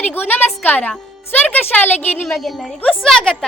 ಎಲ್ಲರಿಗೂ ನಮಸ್ಕಾರ. ಸ್ವರ್ಗ ಶಾಲೆಗೆ ನಿಮಗೆಲ್ಲರಿಗೂ ಸ್ವಾಗತ.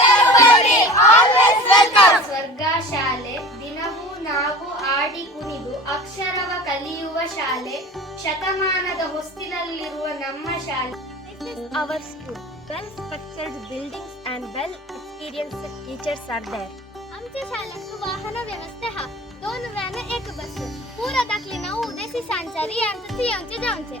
ಸ್ವರ್ಗ ಶಾಲೆ ದಿನವೂ ನಾವು ಆಡಿ ಕುಣಿದು ಅಕ್ಷರವ ಕಲಿಯುವ ಶಾಲೆ. ಶತಮಾನದ ಹೊಸ್ತಿಲಲ್ಲಿರುವ ನಮ್ಮ ಶಾಲೆ. This is our school. Well structured buildings and well experienced teachers are there. आमच्या शाळेत वाहन व्यवस्था हा 2 व्हॅन 1 बस. पूरा दाखले ನಾವು ಉದೇಸಿ ಸಂಚಾರಿ ಅಂತ ಸಿಯಂಚೆ ಜಾಂಚೆ.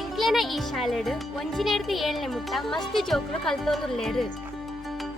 എങ്കിലേന ഈ ശാലയുടെ ഒഞ്ചിനെടുത്ത് 7നെ മുട്ട മസ്ത് ചോക്കറ് കളിത്തോന്നുള്ളേര്.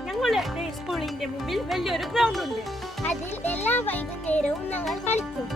ഞങ്ങളുടെ സ്കൂളിന്റെ മുമ്പിൽ വലിയൊരു ഗ്രൗണ്ട് ഉണ്ട്. അതിൽ എല്ലാ വൈകുന്നേരവും ഞങ്ങൾ കളിക്കും.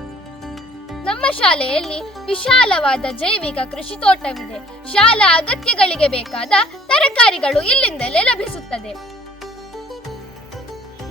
ನಮ್ಮ ಶಾಲೆಯಲ್ಲಿ ವಿಶಾಲವಾದ ಜೈವಿಕ ಕೃಷಿ ತೋಟವಿದೆ. ಶಾಲಾ ಅಗತ್ಯಗಳಿಗೆ ಬೇಕಾದ ತರಕಾರಿಗಳು ಇಲ್ಲಿಂದಲೇ ಲಭಿಸುತ್ತದೆ.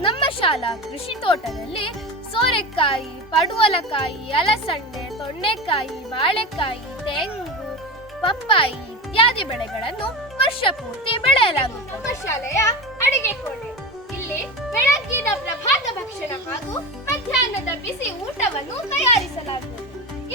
ನಮ್ಮ ಶಾಲಾ ಕೃಷಿ ತೋಟದಲ್ಲಿ ಸೋರೆಕಾಯಿ, ಪಡುವಲಕಾಯಿ, ಅಲಸಂಡೆ, ತೊಂಡೆಕಾಯಿ, ಬಾಳೆಕಾಯಿ, ತೆಂಗು, ಪಪ್ಪಾಯಿ ಇತ್ಯಾದಿ ಬೆಳೆಗಳನ್ನು ವರ್ಷ ಪೂರ್ತಿ ಬೆಳೆಯಲಾಗುತ್ತದೆ. ನಮ್ಮ ಶಾಲೆಯ ಅಡಿಗೆ ಕೋಣೆ. ಇಲ್ಲಿ ಬೆಳಗ್ಗಿನ ಪ್ರಭಾತ ಭಕ್ಷಣ ಹಾಗೂ ಮಧ್ಯಾಹ್ನದ ಬಿಸಿ ಊಟವನ್ನು ತಯಾರಿಸಲಾಗುವುದು.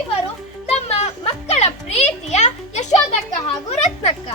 ಇವರು ನಮ್ಮ ಮಕ್ಕಳ ಪ್ರೀತಿಯ ಯಶೋದಕ್ಕ ಹಾಗೂ ರತ್ನಕ್ಕ.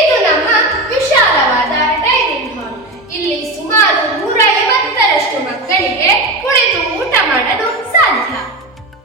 ಇದು ನಮ್ಮ ವಿಶಾಲವಾದ ಡೈನಿಂಗ್ ಹಾಲ್. ಇಲ್ಲಿ ಸುಮಾರು 150ರಷ್ಟು ಮಕ್ಕಳಿಗೆ ಕುಳಿತು ಊಟ ಮಾಡಲು ಸಾಧ್ಯ.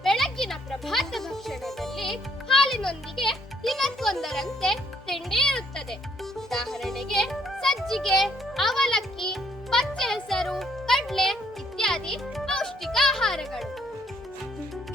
ಬೆಳಗ್ಗಿನ ಪ್ರಭಾತ ಭಕ್ಷಣದಲ್ಲಿ ಹಾಲಿನೊಂದಿಗೆ ದಿನಕ್ಕೊಂದರಂತೆ ತಿಂಡಿ ಇರುತ್ತದೆ. ಉದಾಹರಣೆಗೆ ಸಜ್ಜಿಗೆ, ಅವಲಕ್ಕಿ, ಪಚ್ಚೆ ಹೆಸರು, കടಲೆ ഇത്യാദി പൗഷ്ടിക ആഹാരങ്ങൾ.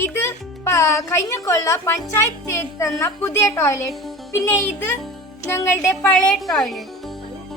ഇത് കഴിഞ്ഞ കൊല്ല പഞ്ചായത്ത് തന്ന പുതിയ ടോയ്ലറ്റ്. പിന്നെ ഇത് ഞങ്ങളുടെ പഴയ ടോಯ್ಲೆಟ್.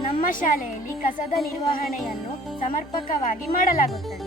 ನಮ್ಮ ಶಾಲೆಯಲ್ಲಿ ಕಸದ ನಿರ್ವಹಣೆಯನ್ನು ಸಮರ್ಪಕವಾಗಿ ಮಾಡಲಾಗುತ್ತದೆ.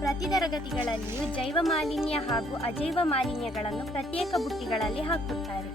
ಪ್ರತಿ ತರಗತಿಗಳಲ್ಲಿಯೂ ಜೈವ ಮಾಲಿನ್ಯ ಹಾಗೂ ಅಜೈವ ಮಾಲಿನ್ಯಗಳನ್ನು ಪ್ರತ್ಯೇಕ ಬುಟ್ಟಿಗಳಲ್ಲಿ हाकुत्ತಾರೆ.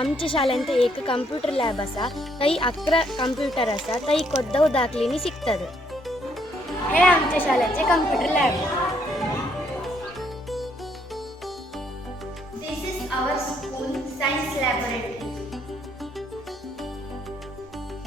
आमच्या शाळेंत एक कम्प्युटर लॅब असा. थंय 11 कम्प्युटर असा. थंय कोद्दाव दाखलीनी शिकतात. हे आमच्या शाळेचे computer lab. This is our school science laboratory.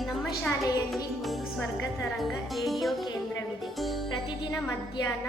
ನಮ್ಮ ಶಾಲೆಯಲ್ಲಿ ಒಂದು ಸ್ವರ್ಗ ತರಂಗ ರೇಡಿಯೋ ಕೇಂದ್ರವಿದೆ. ಪ್ರತಿದಿನ ಮಧ್ಯಾಹ್ನ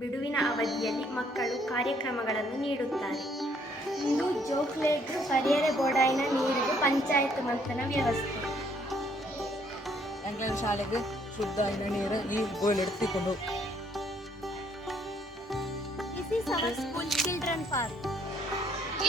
ಬಿಡುವಿನ ಅವಧಿಯಲ್ಲಿ ಮಕ್ಕಳು ಕಾರ್ಯಕ್ರಮಗಳನ್ನು ನೀಡುತ್ತಾರೆ. ಇಂದು ಜೋಕ್ಲೇಗ್ರು ಪರಿಯರೆ ಬೋಡಾಯಿನ ನೀರಿಗೆ ಪಂಚಾಯತ್ ಮಂತನ ವ್ಯವಸ್ಥೆ. ഞങ്ങളുടെ ശാലയ്ക്ക് ശുദ്ധമായ നീര് ഈ ബോയിലെടുത്തിക്കൊണ്ടു. This is our school children park.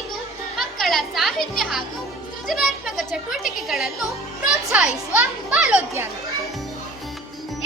ಇದು ಮಕ್ಕಳ ಸಾಹಿತ್ಯ ಹಾಗೂ ಸೃಜನಾತ್ಮಕ ಚಟುವಟಿಕೆಗಳನ್ನು ಪ್ರೋತ್ಸಾಹಿಸುವ ಬಾಲೋದ್ಯಾನ.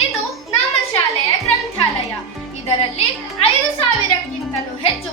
ಇದು ನಮ್ಮ ಶಾಲೆಯ ಗ್ರಂಥಾಲಯ. ಇದರಲ್ಲಿ 5000ಕ್ಕಿಂತಲೂ ಹೆಚ್ಚು